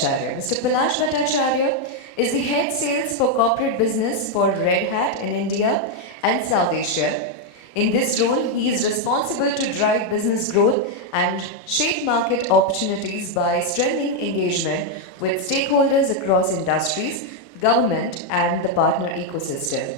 Bhattacharya. Mr. Bhattacharya is the head sales for corporate business for Red Hat in India and South Asia. In this role, he is responsible to drive business growth and shape market opportunities by strengthening engagement with stakeholders across industries, government, and the partner ecosystem.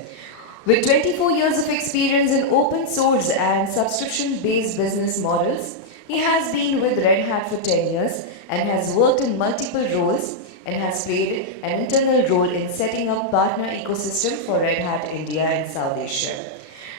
With 24 years of experience in open source and subscription-based business models, he has been with Red Hat for 10 years and has worked in multiple roles and has played an integral role in setting up partner ecosystem for Red Hat India and South Asia.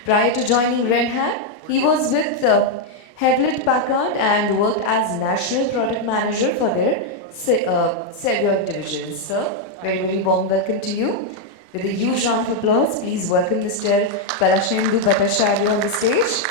Prior to joining Red Hat, he was with Hewlett Packard and worked as National Product Manager for their CIO division. Sir, very warm welcome to you. With a huge round of applause, please welcome Mr. Palashendu Bhattacharya on the stage.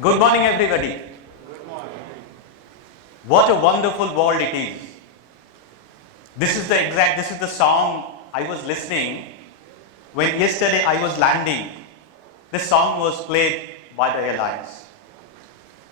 Good morning, everybody. Good morning. What a wonderful world it is. This is the song I was listening when yesterday I was landing. This song was played by the airlines.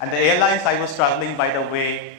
And the airlines I was traveling, by the way,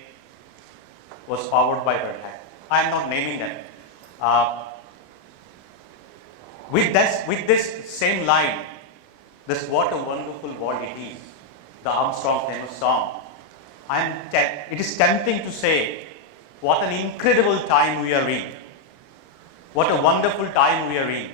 was powered by Red Hat. I am not naming them. With this same line, this what a wonderful world it is, the Armstrong famous song, it is tempting to say, what an incredible time we are in. What a wonderful time we are in.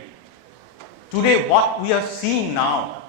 Today, what we are seeing now,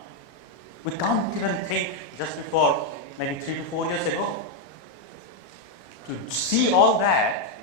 we can't even think just before maybe 3 to 4 years ago. To see all that,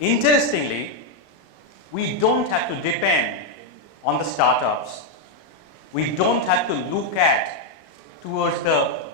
interestingly, we don't have to depend on the startups. We don't have to look at towards the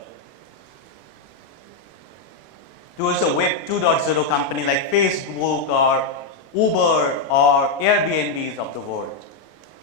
Web 2.0 company like Facebook or Uber or Airbnbs of the world.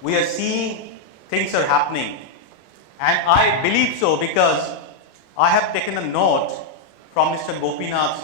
We are seeing things are happening, and I believe so because I have taken a note from Mr. Gopinath's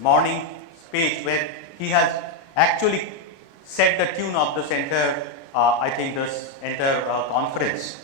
morning speech where he has actually set the tune of this entire, conference.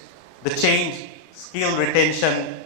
The change, skill retention,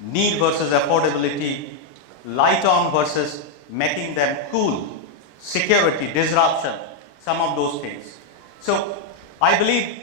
need versus affordability, light on versus making them cool, security, disruption, some of those things. So I believe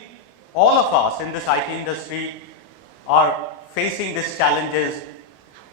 all of us in this IT industry are facing these challenges,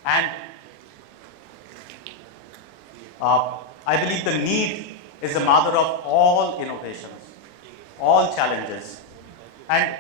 and I believe the need is the mother of all innovations, all challenges. And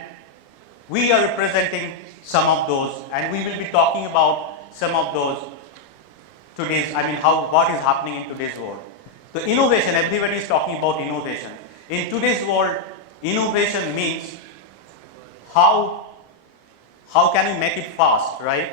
we are representing some of those, and we will be talking about some of those what is happening in today's world. The innovation, everybody is talking about innovation. In today's world, innovation means how can I make it fast, right?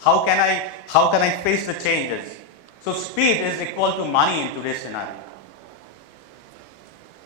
How can I face the changes? So speed is equal to money in today's scenario.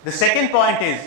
The second point is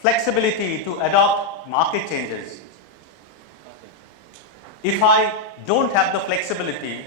flexibility to adopt market changes. If I don't have the flexibility,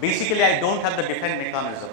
basically I don't have the defense mechanism.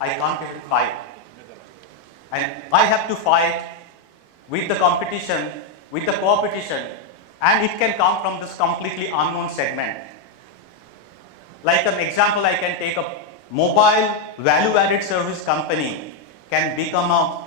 I can't even fight. And I have to fight with the competition, with the competition, and it can come from this completely unknown segment. Like an example, I can take a mobile value-added service company can become a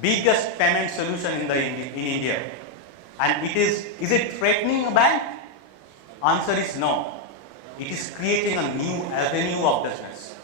biggest payment solution in India. And is it threatening a bank? Answer is no. It is creating a new avenue of business.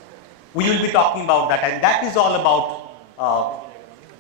We will be talking about that, and that is all about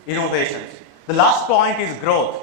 innovations. The last point is growth.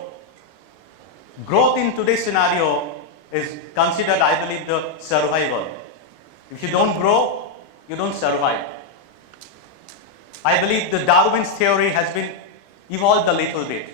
Growth in today's scenario is considered, I believe, the survival. If you don't grow, you don't survive. I believe the Darwin's theory has been evolved a little bit.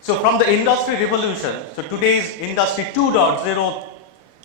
So from the industry revolution, so today's industry 2.0,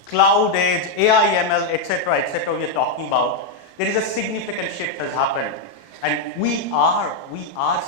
cloud edge, AI, ML, etc., we are talking about, there is a significant shift has happened. And we are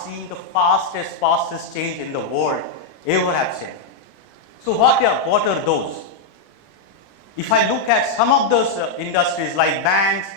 seeing the fastest change in the world ever have seen. So what are those? If I look at some of those industries like banks,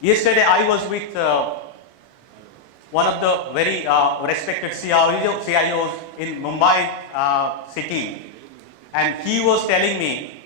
yesterday I was with one of the very respected CIOs in Mumbai city, and he was telling me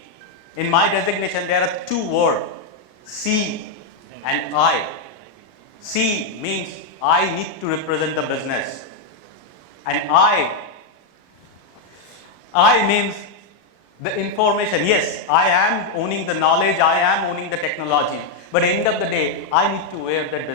in my designation there are two words, C and I. C means I need to represent the business, and I means the information. Yes, I am owning the knowledge, I am owning the technology, but at the end of the day, I need to wear that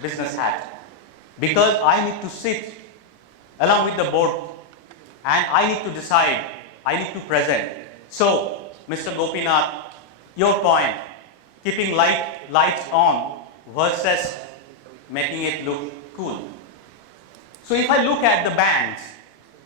business hat, because I need to sit along with the board and I need to decide, I need to present. So, Mr. Gopinath, your point, keeping lights on versus making it look cool. So if I look at the banks,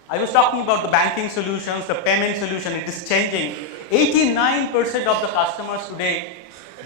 I was talking about the banking solutions, the payment solution, it is changing. 89% of the customers today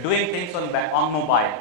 doing things on mobile.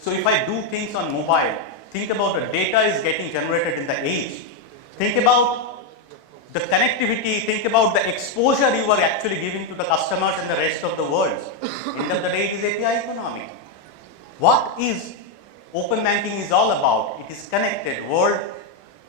So if I do things on mobile, think about the data is getting generated in the age. Think about the connectivity, think about the exposure you are actually giving to the customers and the rest of the world. End of the day, it is API economy. What is open banking is all about? It is connected world.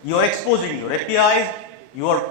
You are exposing your APIs, you are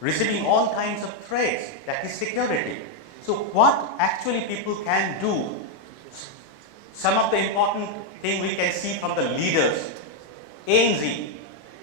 receiving all kinds of threats, that is security. So what actually people can do, some of the important thing we can see from the leaders, ANZ,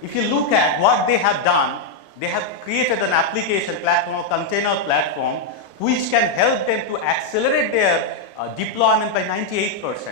if you look at what they have done, they have created an application platform, a container platform, which can help them to accelerate their deployment by 98%,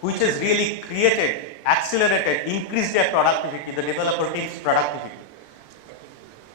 which has really created, accelerated, increased their productivity, the developer team's productivity.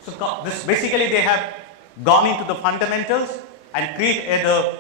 So this basically they have gone into the fundamentals and created a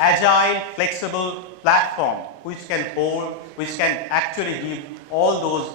agile, flexible platform which can hold, which can actually give all those,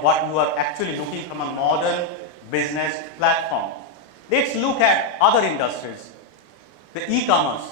what you are actually looking from a modern business platform. Let's look at other industries. The e-commerce.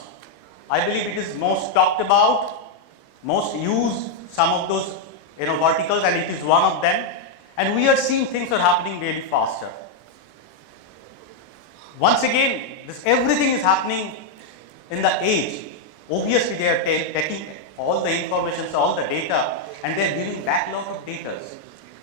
I believe it is most talked about, most used, some of those verticals, and it is one of them. And we are seeing things are happening really faster. Once again, everything is happening in the age. Obviously, they are taking all the information, all the data, and they are giving backlog of data.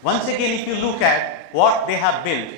Once again, if you look at what they have built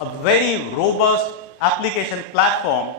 a very robust application platform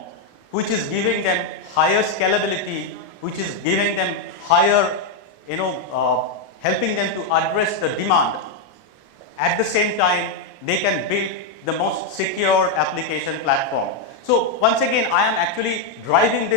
which is giving them higher scalability, which is giving them higher, helping them to address the demand. At the same time, they can build the most secure application platform. So once again, I am actually driving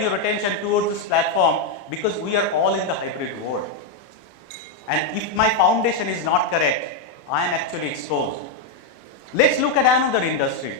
your attention towards this platform because we are all in the hybrid world. And if my foundation is not correct, I am actually exposed. Let's look at another industry.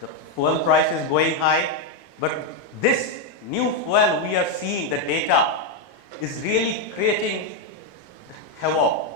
The fuel price is going high, but this new fuel we are seeing, the data is really creating havoc.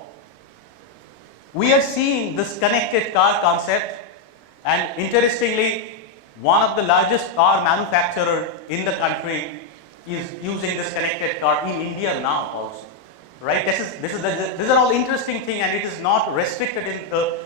We are seeing this connected car concept, and interestingly, one of the largest car manufacturers in the country is using this connected car in India now also. Right? These are all interesting things, and it is not restricted in the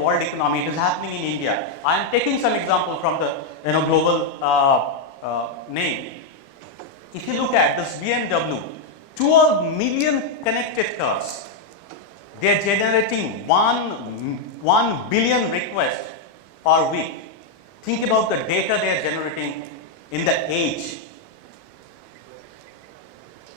world economy. It is happening in India. I am taking some example from the global name. If you look at this BMW, 12 million connected cars. They are generating 1 billion requests per week. Think about the data they are generating in the age.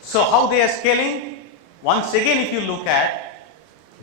So how they are scaling? Once again, if you look at,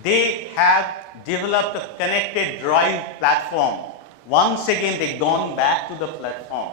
they have developed a connected drive platform. Once again, they've gone back to the platform,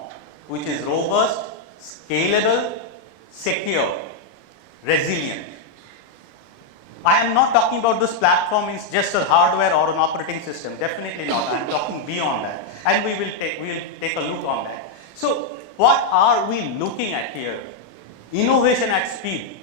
which is robust, scalable, secure, resilient. I am not talking about this platform is just a hardware or an operating system. Definitely not. I am talking beyond that, and we will take a look on that. So, what are we looking at here? Innovation at speed.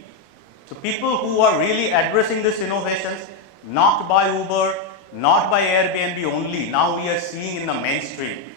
So, people who are really addressing these innovations, not by Uber, not by Airbnb only. Now we are seeing in the mainstream,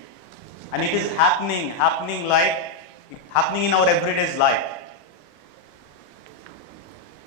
and it is happening in our everyday life.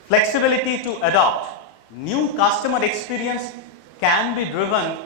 Flexibility to adopt. New customer experience can be driven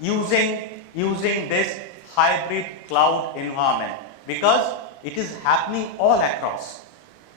using this hybrid cloud environment because it is happening all across.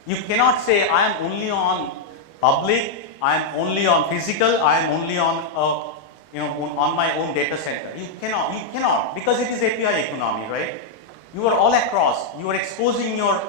You cannot say I am only on public, I am only on physical, I am only on on my own data center. You cannot, because it is API economy, right? You are all across, you are exposing your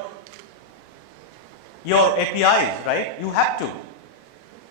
APIs, right? You have to.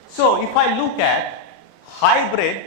So if I look at hybrid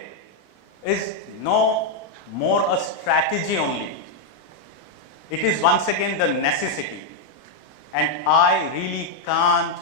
is no more a strategy only. It is once again the necessity, and I really can't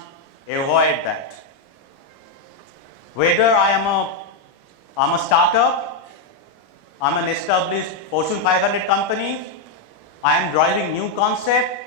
avoid that. Whether I'm a startup, I'm an established Fortune 500 company, I am driving new concept,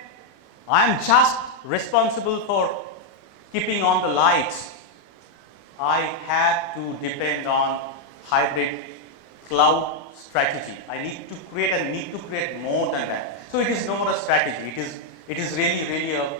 I am just responsible for keeping on the lights, I have to depend on hybrid cloud strategy. I need to create more than that. So it is no more a strategy. It is really a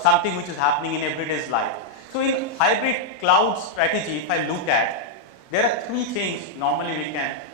something which is happening in everyday's life. So in hybrid cloud strategy, if I look at, there are three things normally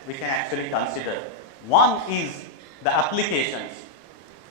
we can actually consider. One is the applications.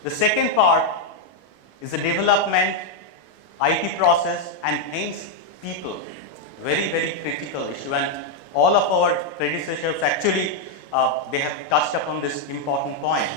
The second part is the development, IT process, and hence people. Very critical issue, and all of our predecessors actually they have touched upon this important point.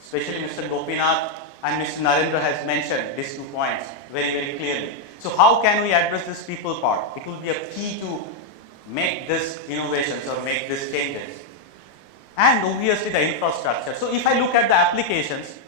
Especially Mr. Gopinath and Mr. Narendra has mentioned these 2 points very clearly. So how can we address this people part? It will be a key to make this innovations or make these changes. And obviously the infrastructure. So if I look at the applications,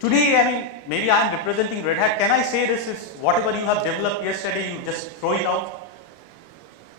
today, I mean, maybe I am representing Red Hat. Can I say this is whatever you have developed yesterday, you just throw it out?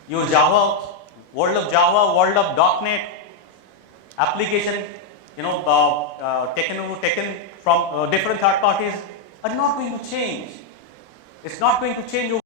Your Java, world of Java, world of .NET, application, taken from different third parties are not going to change. It's not going to change. You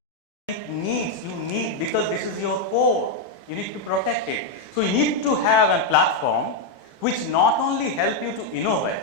need, because this is your core. You need to protect it. So you need to have a platform which not only help you to innovate,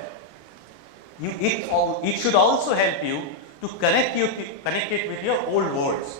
it should also help you to connect it with your old worlds.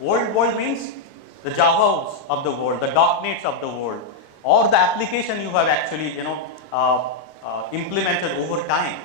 Old world means the Javas of the world, the .NETs of the world, or the application you have actually implemented over time.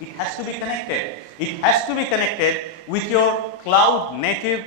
It has to be connected. It has to be connected with your cloud native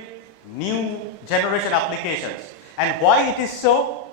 new generation applications. And why it is so?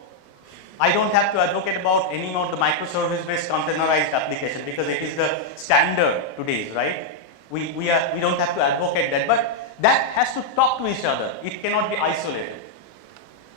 I don't have to advocate about any more the microservice based containerized application, because it is the standard today, right? We don't have to advocate that, but that has to talk to each other. It cannot be isolated.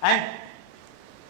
And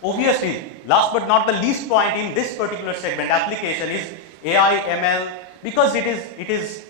obviously, last but not the least point in this particular segment, application, is AI, ML, because it is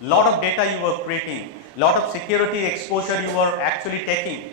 lot of data you are creating, lot of security exposure you are actually taking,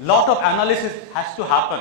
lot of analysis has to happen.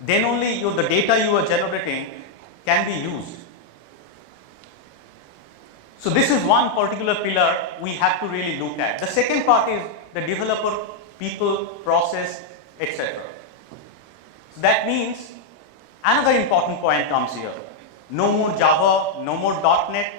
Then only the data you are generating can be used. So this is one particular pillar we have to really look at. The second part is the developer, people, process, etc. So that means another important point comes here. No more Java, no more .NET.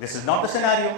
This is not the scenario.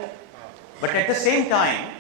But at the same time,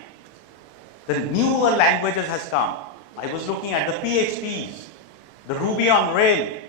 the newer languages has come. I was looking at the PHPs, the Ruby on Rails,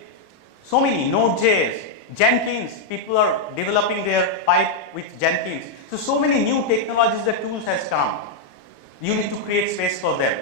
so many, Node.js, Jenkins, people are developing their pipe with Jenkins. So many new technologies, the tools has come. You need to create space for them.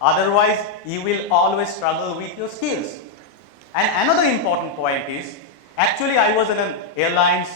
Otherwise, you will always struggle with your skills. And another important point is, actually I was in an airlines,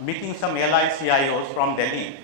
meeting some airline CIOs from Delhi,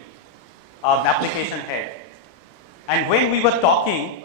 an application head. And when we were talking,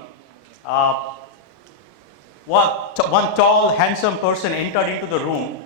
one tall, handsome person entered into the room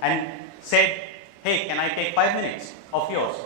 and said, "Hey, can I take 5 minutes of yours?"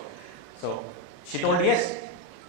So she told, "Yes,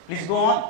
please go on."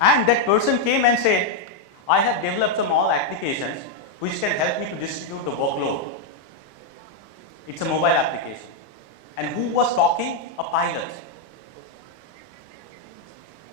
And that person came and said, "I have developed some all applications which can help me to distribute the workload." It's a mobile application. And who was talking? A pilot.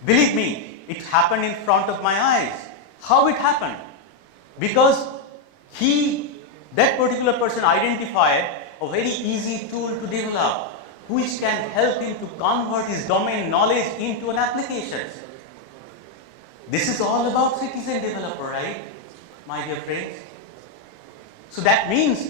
Believe me, it happened in front of my eyes. How it happened? Because that particular person identified a very easy tool to develop, which can help him to convert his domain knowledge into an application. This is all about citizen developer, right, my dear friends? So that means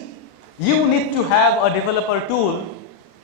you need to have a developer tool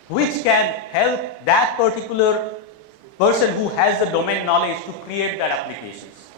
which can help that particular person who has the domain knowledge to create that applications.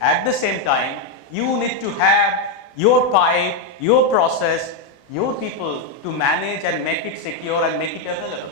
At the same time, you need to have your pipe, your process, your people to manage and make it secure and make it available.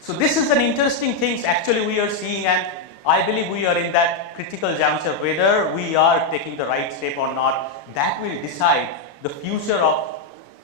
So this is an interesting thing actually we are seeing, and I believe we are in that critical juncture whether we are taking the right step or not. That will decide the future of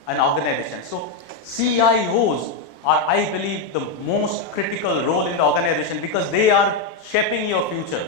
an organization. So CIOs are, I believe, the most critical role in the organization because they are shaping your future.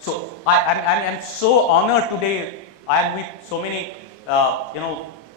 So I am so honored today. I am with so many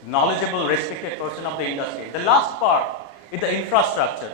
knowledgeable, respected person of the industry. The last part is the infrastructure.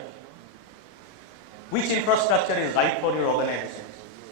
Which infrastructure is right for your organization?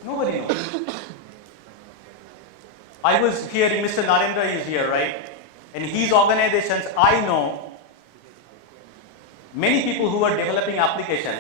Nobody knows. I was hearing Mr. Narendra is here, right? In his organizations, I know many people who are developing applications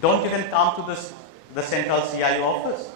don't even come to the central CIO office.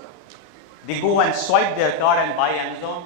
They go and swipe their card and buy Amazon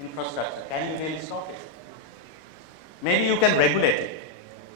infrastructure. Can you really stop it? Maybe you can regulate it,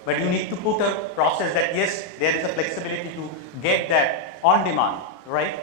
but you need to put a process that yes, there is a flexibility to get that on demand, right?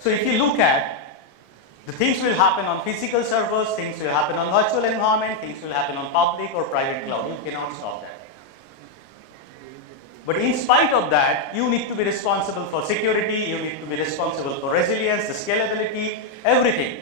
So if you look at the things will happen on physical servers, things will happen on virtual environment, things will happen on public or private cloud. You cannot stop that. But in spite of that, you need to be responsible for security, you need to be responsible for resilience, the scalability, everything.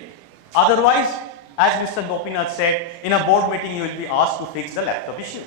Otherwise, as Mr. Gopinath said, in a board meeting you will be asked to fix the laptop issue.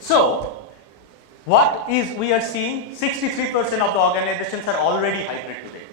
So, what is we are seeing? 63% of the organizations are already hybrid today.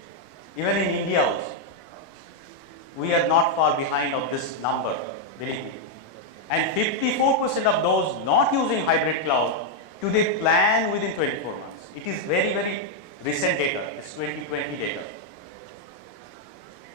Even in India also. We are not far behind of this number, believe me. And 54% of those not using hybrid cloud today plan within 24 months. It is very, very recent data. It's 2020 data.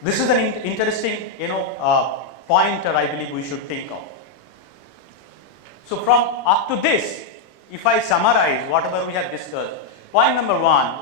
This is an interesting, pointer I believe we should think of. So from up to this, if I summarize whatever we have discussed, point number 1,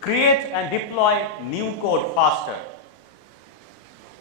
create and deploy new code faster.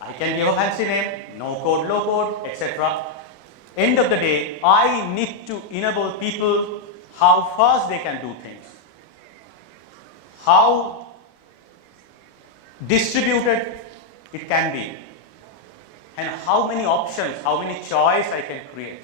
I can give a fancy name, no code, low code, etc. End of the day, I need to enable people how fast they can do things, how distributed it can be, and how many options, how many choice I can create.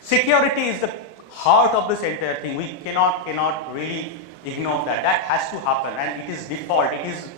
Security is the heart of this entire thing. We cannot really ignore that. That has to happen, and it is default. It is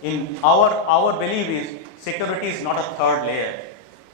in our belief is security is not a third layer.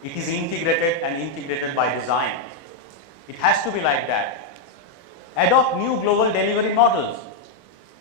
It is integrated and integrated by design. It has to be like that. Adopt new global delivery models.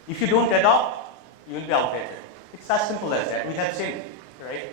If you don't adopt, you will be outdated. It's as simple as that. We have seen it, right?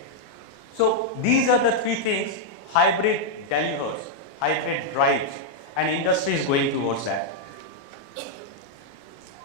So these are the 3 things hybrid delivers, hybrid drives, and industry is going towards that.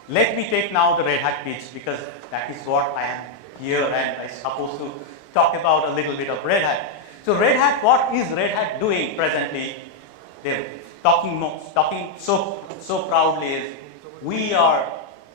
Let me take now the Red Hat pitch because that is what I am here and I'm supposed to talk about a little bit of Red Hat. So Red Hat, what is Red Hat doing presently? They're talking so proudly is we are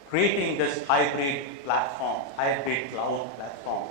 creating this hybrid platform, hybrid cloud platform.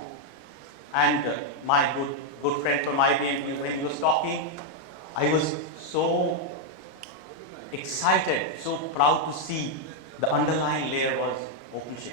And my good friend from IBM, when he was talking, I was so excited, so proud to see the underlying layer was OpenShift.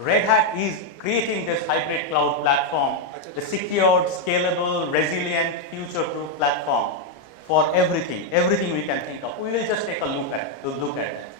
Red Hat is creating this hybrid cloud platform, the secured, scalable, resilient, future-proof platform for everything we can think of. We will just take a look at that.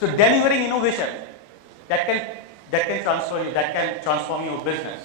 So delivering innovation that can transform your business.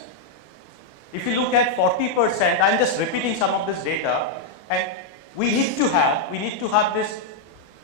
If you look at 40%, I'm just repeating some of this data, and we need to have this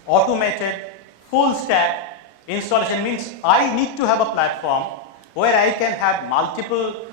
automated full stack installation. Means I need to have a platform where I can have multiple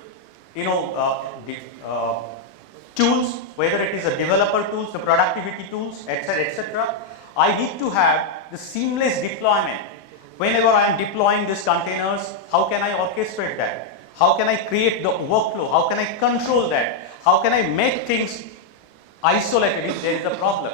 tools, whether it is a developer tools, the productivity tools, etc. I need to have the seamless deployment. Whenever I am deploying these containers, how can I orchestrate that? How can I create the workflow? How can I control that? How can I make things isolated if there is a problem?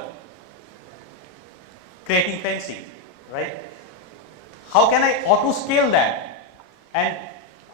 Creating fencing, right? How can I auto scale that? And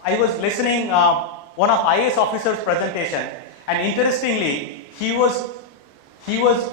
I was listening one of IAS officer's presentation, and interestingly, he was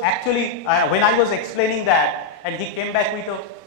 actually when I was explaining that, and he came back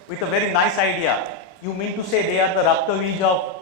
with a very nice idea. You mean to say they are the Raktaveej of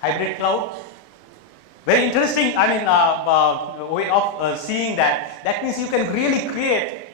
hybrid cloud? Very interesting, way of seeing that. That means you can really create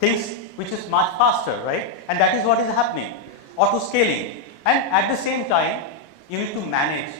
things which is much faster, right? And that is what is happening. Auto scaling. And at the same time, you need to manage.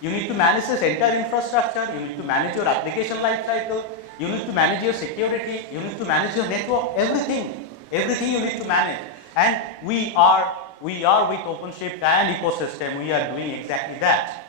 You need to manage this entire infrastructure. You need to manage your application life cycle. You need to manage your security. You need to manage your network. Everything. Everything you need to manage. And we are with OpenShift and ecosystem. We are doing exactly that.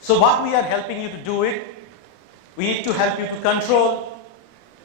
So what we are helping you to do it, we need to help you to control,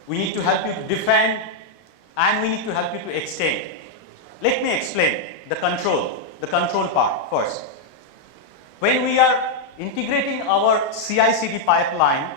we need to help you to defend, and we need to help you to extend. Let me explain the control part first. When we are integrating our CI/CD pipeline,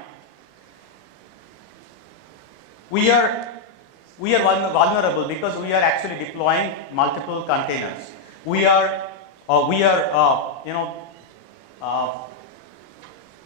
we are vulnerable because we are actually deploying multiple containers.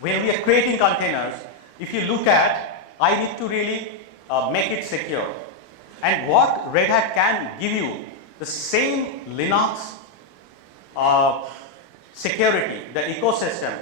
When we are creating containers, if you look at, I need to really make it secure. And what Red Hat can give you, the same Linux security, the ecosystem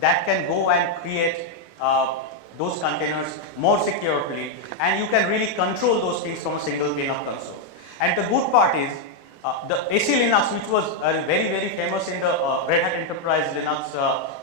that can go and create those containers more securely, and you can really control those things from a single pane of console. And the good part is, the AC Linux, which was very, very famous in the Red Hat Enterprise Linux,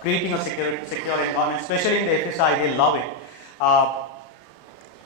creating a secure environment, especially in the FSI, they love it.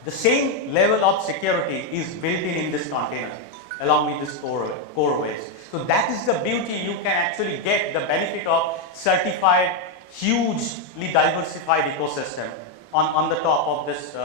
The same level of security is built in this container, along with this core OS. So that is the beauty. You can actually get the benefit of certified, hugely diversified ecosystem on the top of this,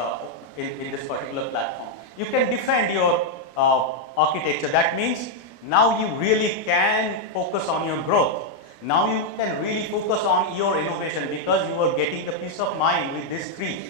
in this particular platform. You can defend your architecture. That means now you really can focus on your growth. Now you can really focus on your innovation because you are getting the peace of mind with this tree.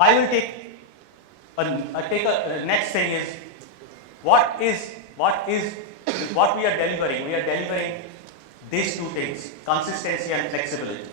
I will take a next thing is what we are delivering. We are delivering these two things, consistency and flexibility,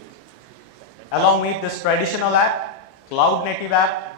along with this traditional app, cloud native app,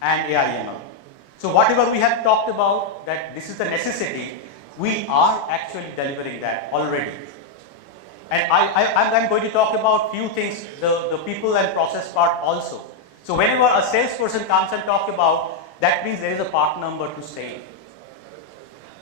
and AI/ML. So whatever we have talked about, that this is the necessity, we are actually delivering that already. And I'm going to talk about few things, the people and process part also. So whenever a salesperson comes and talk about, that means there is a part number to sale.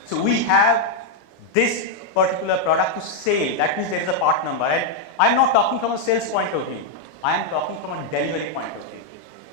So we have this particular product to sell, that means there is a part number. And I'm not talking from a sales point of view, I am talking from a delivery point of view.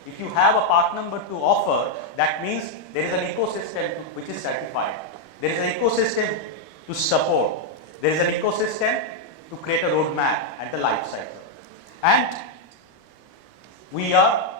If you have a part number to offer, that means there is an ecosystem which is certified. There is an ecosystem to support. There is an ecosystem to create a roadmap and the life cycle. And we are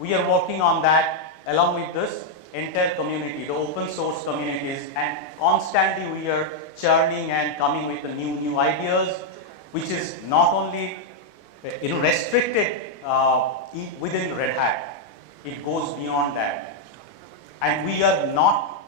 working on that along with this entire community, the open source communities, and constantly we are churning and coming with the new ideas, which is not only restricted within Red Hat. It goes beyond that. And we are not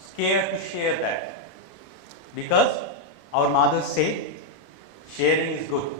scared to share that, because our mothers say sharing is good.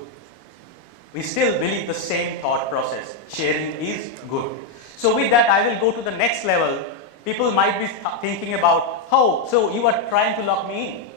We still believe the same thought process. Sharing is good. So with that, I will go to the next level. People might be thinking about, oh, so you are trying to lock me in.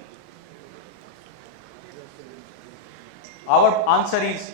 Our answer is,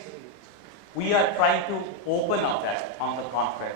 we are trying to open up that on the contrary.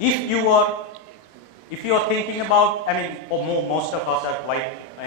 If you are thinking about, most of us are quite, we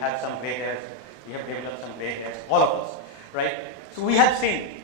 have some gray hairs, we have developed some gray hairs, all of us, right? So we have seen,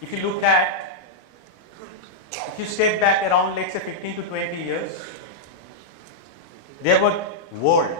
if you step back around, let's say 15 to 20 years, there were world.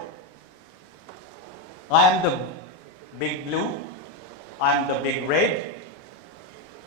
I am the big blue, I am the big red,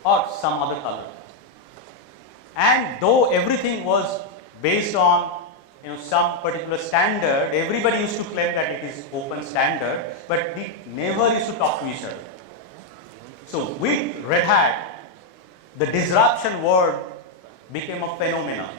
or some other color. And though everything was based on some particular standard, everybody used to claim that it is open standard, but we never used to talk to each other. So with Red Hat, the disruption word became a phenomenon,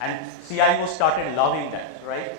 and CIO started loving that, right?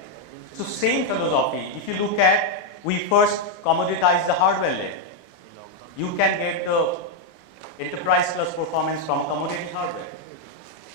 So same philosophy. If you look at, we first commoditized the hardware layer. You can get the enterprise class performance from commodity hardware.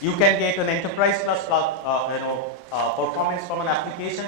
You can get an enterprise class performance from an application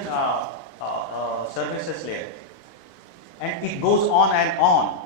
services layer. and it goes on and on.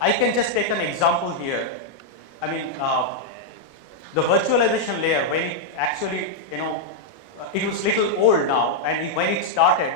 I can just take an example here. I mean, the virtualization layer, when it actually, it was little old now, and when it started,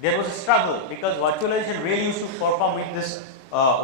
there was a struggle because virtualization really used to perform in this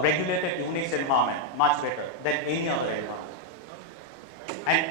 regulated Unix environment much better than any other environment. And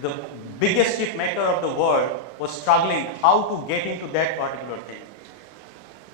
the biggest chip maker of the world was struggling how to get into that particular thing.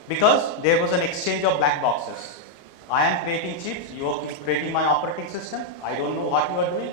Because there was an exchange of black boxes. I am creating chips, you are creating my operating system, I don't know what you are doing,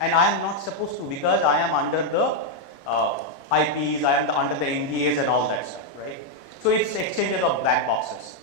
and I am not supposed to because I am under the IPs, I am under the NDAs and all that stuff, right? So it's exchanges of black boxes.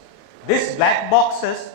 These black boxes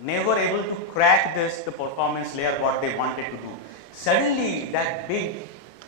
never able to crack the performance layer what they wanted to do. Suddenly that big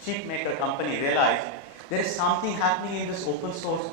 chip maker company realized there is something happening in this open source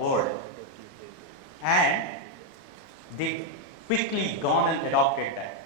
world, and they quickly gone and adopted that.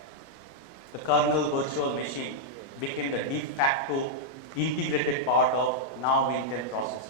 The kernel virtual machine became the de facto integrated part of now Intel processors.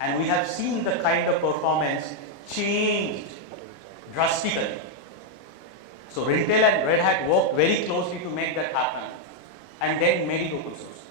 And we have seen the kind of performance changed drastically. So Intel and Red Hat worked very closely to make that happen and then made it open source.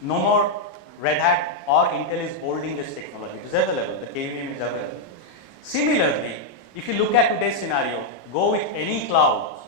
No more Red Hat or Intel is holding this technology. It is available, the KVM is available. Similarly, if you look at today's scenario, go with any cloud,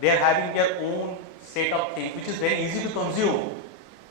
they are having their own set of things which is very easy to consume,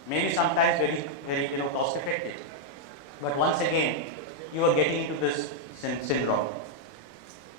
maybe sometimes very cost effective. But once again, you are getting into this syndrome.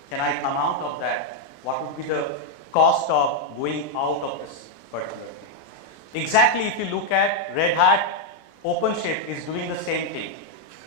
Can I come out of that? What would be the cost of going out of this particular thing? Exactly, if you look at Red Hat OpenShift is doing the same thing.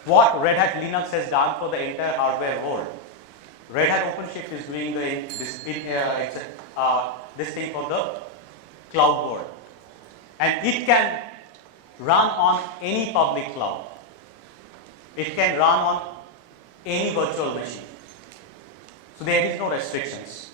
What Red Hat Linux has done for the entire hardware world, Red Hat OpenShift is doing this thing for the cloud world. And it can run on any public cloud. It can run on any virtual machine. So there is no restrictions.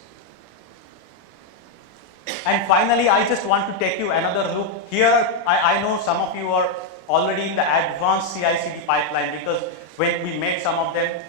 And finally, I just want to take you another look. Here, I know some of you are already in the advanced CI/CD pipeline because when we met some of them,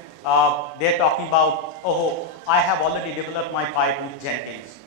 they are talking about, oh, I have already developed my pipe with Jenkins.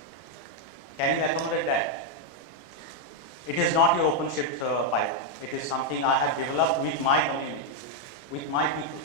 Can you accommodate that? It is not your OpenShift pipe. It is something I have developed with my community, with my people.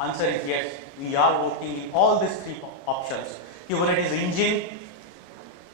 Answer is yes. We are working in all these three options. Kubernetes engine,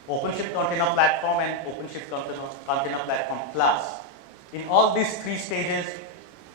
OpenShift Container Platform and OpenShift Container Platform Plus. In all these three stages,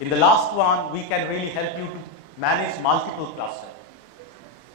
in the last one, we can really help you to manage multiple clusters.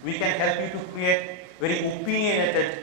We can help you to create very opinionated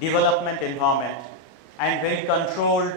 development environment and very controlled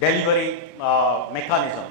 delivery mechanism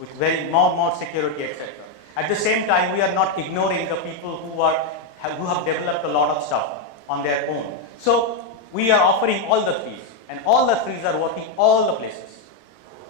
with very more security, etc. At the same time, we are not ignoring the people who have developed a lot of stuff on their own. So we are offering all the threes, and all the threes are working all the places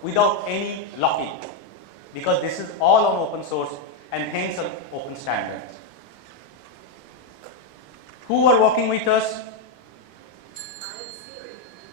without any locking, because this is all on open source and hence an open standard. Who are working with us?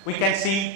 We can see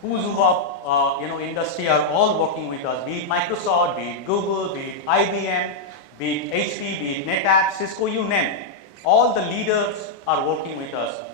who's who of industry are all working with us, be it Microsoft, be it Google, be it IBM, be it HP, be it NetApp, Cisco, you name it. All the leaders are working with us.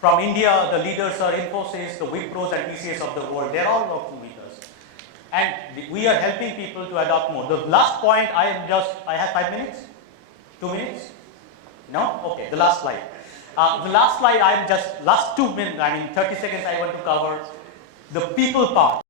From India, the leaders are Infosys, the Wipros and TCS of the world. They're all working with us. And we are helping people to adopt more. The last point, I have 5 minutes? 2 minutes? No? Okay, the last slide. The last slide, last 2 minutes, 30 seconds I want to cover the people part.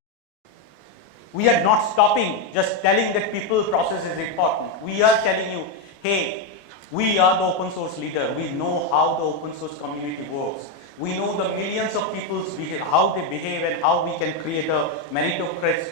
We are not stopping just telling that people process is important. We are telling you, hey, we are the open source leader. We know how the open source community works. We know the millions of people, how they behave and how we can create a meritocracy,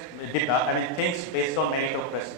things based on meritocracy.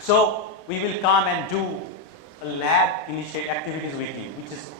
So we will come and do a lab initiate activities with you,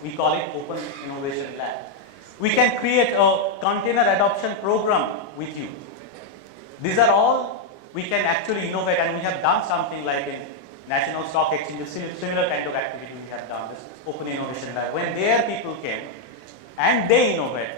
we call it Open Innovation Lab. We can create a container adoption program with you. These are all we can actually innovate, and we have done something like in National Stock Exchange, similar kind of activity we have done, this Open Innovation Lab. When their people came and they innovate,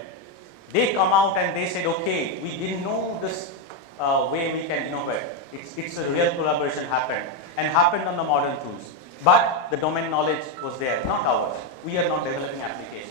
they come out and they said, okay, we didn't know this way we can innovate. It's a real collaboration happened. and happened on the modern tools. But the domain knowledge was there, not ours. We are not developing applications.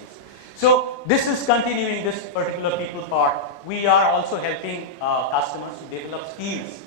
So this is continuing this particular people part. We are also helping customers to develop skills.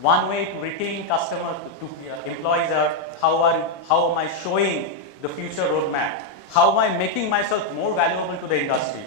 One way to retain customers, to employees are how am I showing the future roadmap? How am I making myself more valuable to the industry?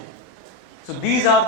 So these are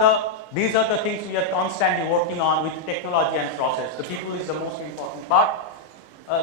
the things we are constantly working on with technology and process. The people is the most important part.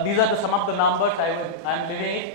These are some of the numbers I am living in.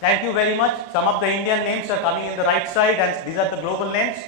Thank you very much. Some of the Indian names are coming in the right side, and these are the global names.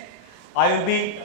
I'll be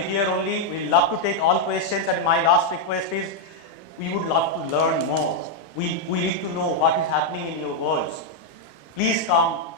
here only. We love to take all questions, and my last request is, we would love to learn more. We need to know what is happening in your worlds. Please come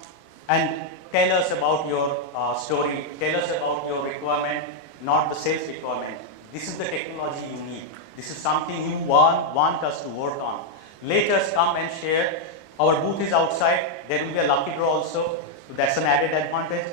and tell us about your story. Tell us about your requirement, not the sales requirement. This is the technology you need. This is something you want us to work on. Let us come and share. Our booth is outside. There will be a lucky draw also. So that's an added advantage.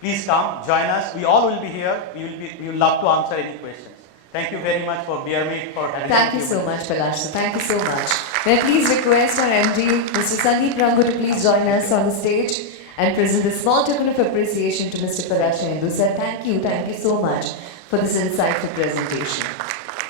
Please come, join us. We all will be here. We will love to answer any questions. Thank you very much for being me for having me. Thank you so much, Palash. Thank you so much. May I please request our MD, Mr. Sandeep Rangu, to please join us on the stage and present a small token of appreciation to Mr. Palashendu. Sir, thank you so much for this insightful presentation.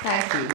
Thank you.